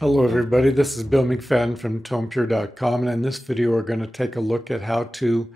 Hello everybody, this is Bill McFadden from TonePure.com, and in this video we're going to take a look at how to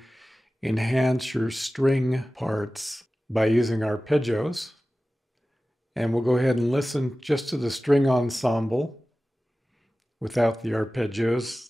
enhance your string parts by using arpeggios. And we'll go ahead and listen just to the string ensemble without the arpeggios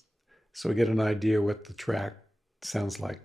so we get an idea what the track sounds like.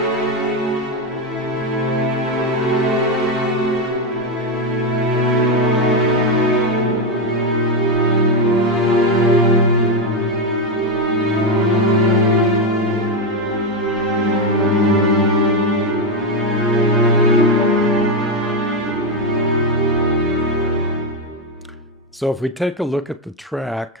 So if we take a look at the track,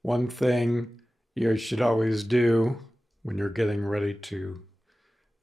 one thing you should always do when you're getting ready to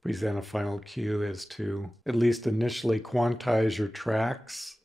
present a final cue is to at least initially quantize your tracks,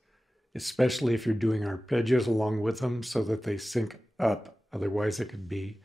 especially if you're doing arpeggios along with them so that they sync up. Otherwise it could be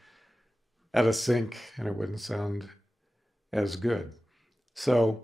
out of sync and it wouldn't sound as good. So,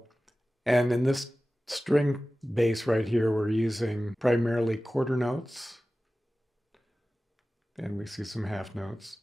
and in this string bass right here, we're using primarily quarter notes. And we see some half notes.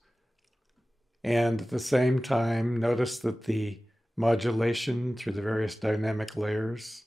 And at the same time, notice that the modulation through the various dynamic layers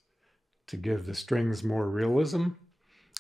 to give the strings more realism.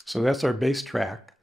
So that's our bass track.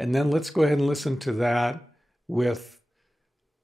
And then let's go ahead and listen to that with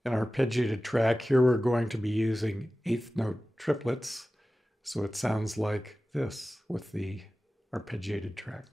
an arpeggiated track. Here we're going to be using eighth note triplets. So it sounds like this with the arpeggiated track.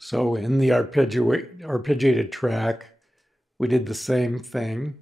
So in the arpeggiated track, we did the same thing.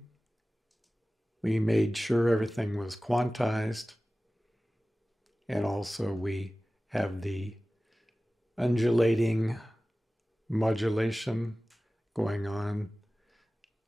We made sure everything was quantized. And also we have the undulating modulation going on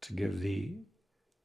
to give the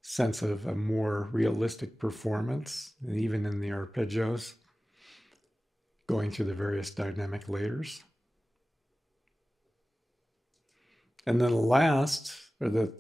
sense of a more realistic performance, even in the arpeggios, going through the various dynamic layers. And then the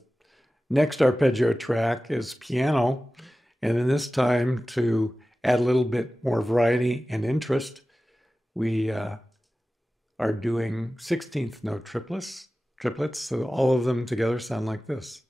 next arpeggio track is piano. And in this time, to add a little bit more variety and interest, we are doing 16th note triplets. So all of them together sound like this.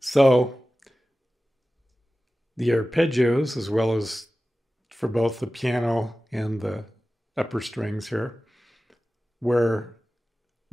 So the arpeggios, as well as for both the piano and the upper strings here, were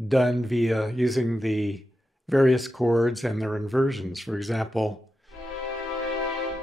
done via using the various chords and their inversions. For example,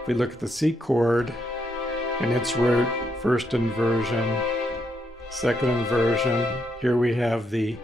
if we look at the C chord and its root, first inversion, second inversion, here we have the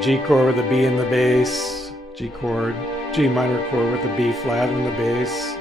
G chord with the B in the bass, G chord, G minor chord with the B flat in the bass,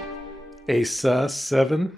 a sus7.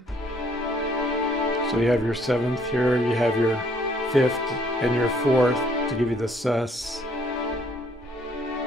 So you have your seventh here, you have your fifth and your fourth to give you the sus.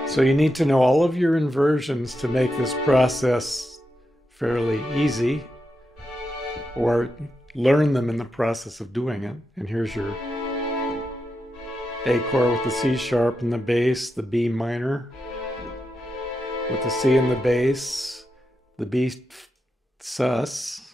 So you need to know all of your inversions to make this process fairly easy. or learn them in the process of doing it. And here's your A chord with the C sharp in the bass, the B minor with the C in the bass, the B sus,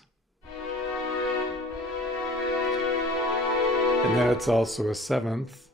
and then it's also a seventh.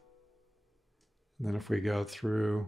And then if we go through,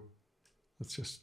let's just,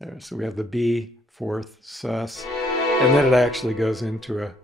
there, so we have the B fourth sus, and then it actually goes into a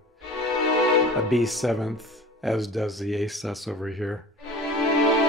B seventh, as does the A sus over here.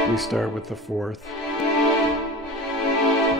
We start with the fourth,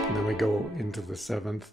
and then we go into the seventh,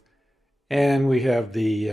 and we have the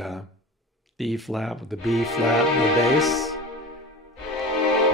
E flat with the B flat in the bass,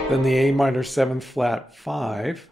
then the A minor 7th flat 5.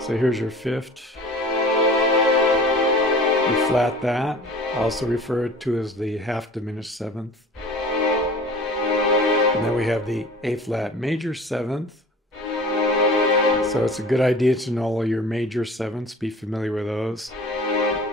So here's your fifth. You flat that, also referred to as the half diminished 7th. And then we have the A flat major 7th. So it's a good idea to know all your major 7ths, be familiar with those.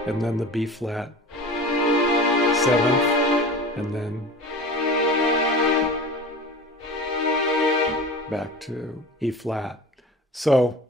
And then the B flat 7th, and then back to E flat. So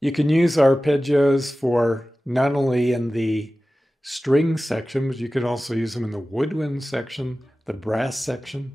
you can use arpeggios for not only in the string section, but you can also use them in the woodwind section, the brass section.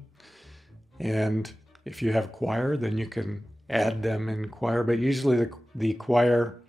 And if you have choir, then you can add them in choir, but usually the choir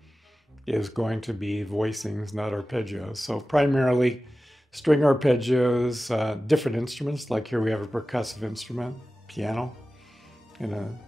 is going to be voicings, not arpeggios. So primarily string arpeggios, different instruments, like here we have a percussive instrument, piano, and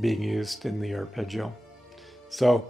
being used in the arpeggio. So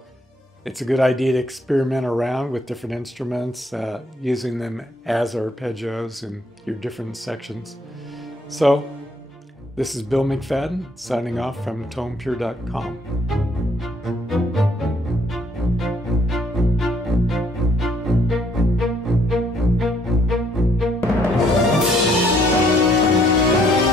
it's a good idea to experiment around with different instruments, using them as arpeggios in your different sections. So this is Bill McFadden signing off from TonePure.com.